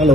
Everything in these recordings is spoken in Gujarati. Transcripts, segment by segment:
हेलो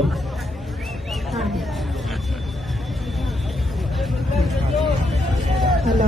हेलो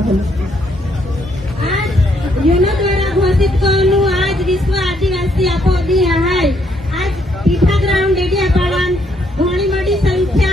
आज યુનો દ્વારા ઘોષિત કરવાનું आज विश्व आदिवासी आपो दी है। आज पीठा ग्राउंड डेडियापाड़ा घणी मोटी संख्या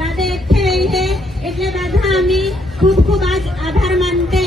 बादे एकठे रही है એટલે બધા અમે खूब खूब आज आभार मानते।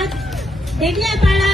आज डेडियापाड़ा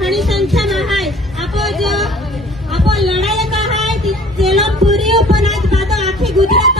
घणी संख्या में है आपो लड़ाई का है जेलम पूरी पण आज बादो आखी गुजरात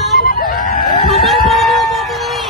खबर पड़नो જોઈએ।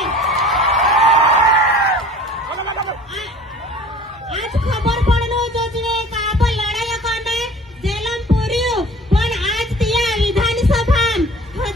आज खबर पड़नो જોઈએ કે આપો લડાઈ કોને જેલમ પૂર્યું પણ आज ત્યાં વિધાનસભા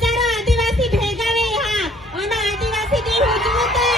હજારો આદિવાસી ભેગા રહ્યા અને આદિવાસી દિન ઉજવતે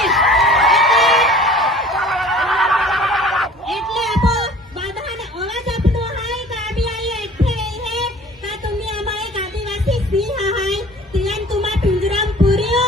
એટલે આપો બધાને અવાજ આપનો હાય કે આમી આઈ એકઠે રહી है का तुम्ही आम्हा एक आदिवासी सिंह हाय त्यान तुम्हा पिंजराम पूर्यो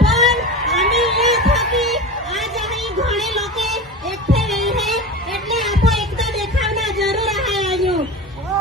पण आम्ही એ થકી आज અહીં ઘણે લોકે એકઠે રહી है એટલે આપો એકતા દેખાવના જરૂર आहे आयो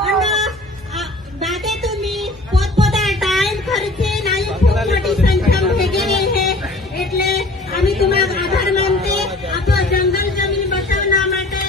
અને बादे तुम्ही પોતપોતા टाइम खर्चे नाही खूप मोठी संख्या भेगे રહી है એટલે आम्ही तुम्हा आभार मानते। आपो जंगल जमीन बचावना માટે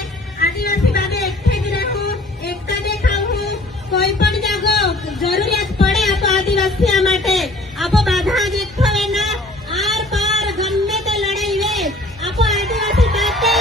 आदिवासी बादे एकठे જ રહેવું એકતા દેખાવવું કોઈ પણ જાગો જરૂરિયાત પડે આપો આદિવાસીઓ માટે આપો બાધા જ એકઠો વેના આર પાર ગમે તે લડાઈ વે આપો આદિવાસી બાતે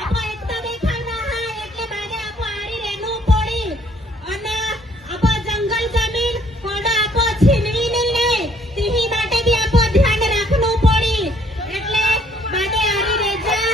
આપો એકતા દેખાવના હા એટલે બાદે આપો આરી રેનું પડી અને આપો જંગલ જમીન કોડો આપો છીનવી ને લે તેહી માટે બી આપો ધ્યાન રાખવું પડી એટલે બાદે આરી રેજા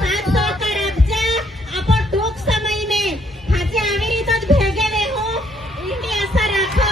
સાથ સહકાર આપજા આપો ટૂંક સમય में હાજે આવી રીતે જ ભેગે રહેવું એની આશા રાખો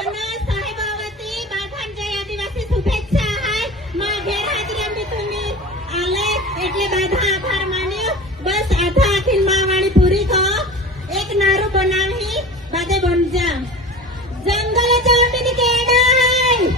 અને સાહેબાવતી બાધાન જય આદિવાસી શુભેચ્છા હાય માં ગેરહાજરી અંબી तुम्ही आले એટલે બાધા આભાર માન્યો। બસ આધા આખી માવાણી પૂરી થો એક નારું બનાવી બાદે બનજા જંગલ જમીન કેડા હાય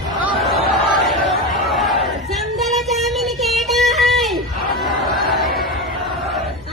जंगल जमीन केडा है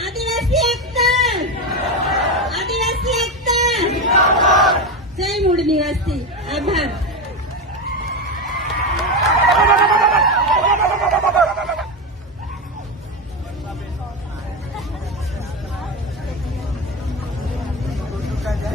आदिवासी एकता जय मूळ निवासी आभार।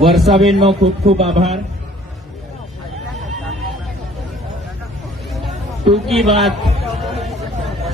વર્ષાબેન નો ખૂબ ખૂબ આભાર। ટૂંકી વાત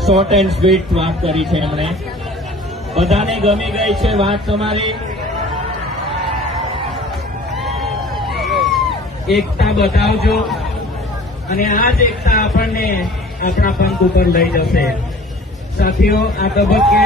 શોર્ટ એન્ડ સ્વીટ વાત કરી છે એમણે બધાને ગમી ગઈ છે વાત તમારી। એકતા બતાવજો અને આ જ એકતા આપણને આપણા પંથ ઉપર લઈ જશે। સાથીઓ આ તબક્કે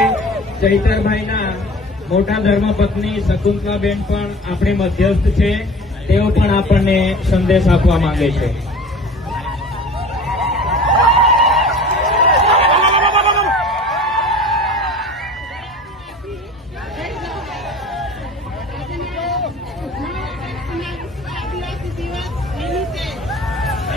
ચૈતરભાઈના મોટા ધર્મપત્ની શકુંતલાબેન પણ આપણે મધ્યસ્થ છે તેઓ પણ આપણને સંદેશ આપવા માંગે છે।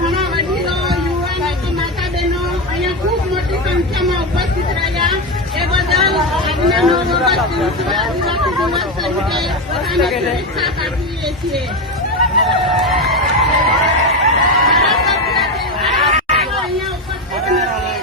ઘણા વડીલો યુવાનો માતા બહેનો અહીંયા ખૂબ મોટી સંખ્યામાં ઉપસ્થિત રહ્યા એ બદલ આજના 9 ઓગસ્ટ આદિવાસી દિવસ તરીકે બધાને શુભેચ્છા પાઠવીએ છીએ। અહીંયા ઉપસ્થિત નથી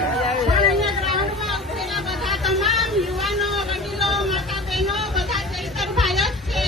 પણ અહીંયા ગ્રાઉન્ડમાં ઉતરેલા બધા તમામ યુવાનો વડીલો માતા બહેનો બધા ચૈતરભાઈ જ છે।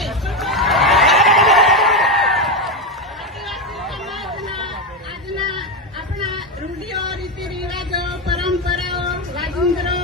રૂઢિઓ રીતિ રિવાજો પરંપરાઓ વાજિંત્રો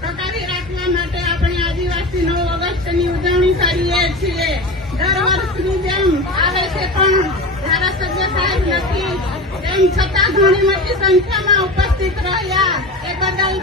ટકાવી રાખવા માટે આપણે આદિવાસી 9 ઓગસ્ટની ઉજવણી કરીએ છીએ। દર વર્ષની જેમ આ વર્ષે પણ ધારાસભ્ય સાહેબ નથી તેમ છતાં ઘણી મોટી સંખ્યામાં ઉપસ્થિત રહ્યા એ બદલ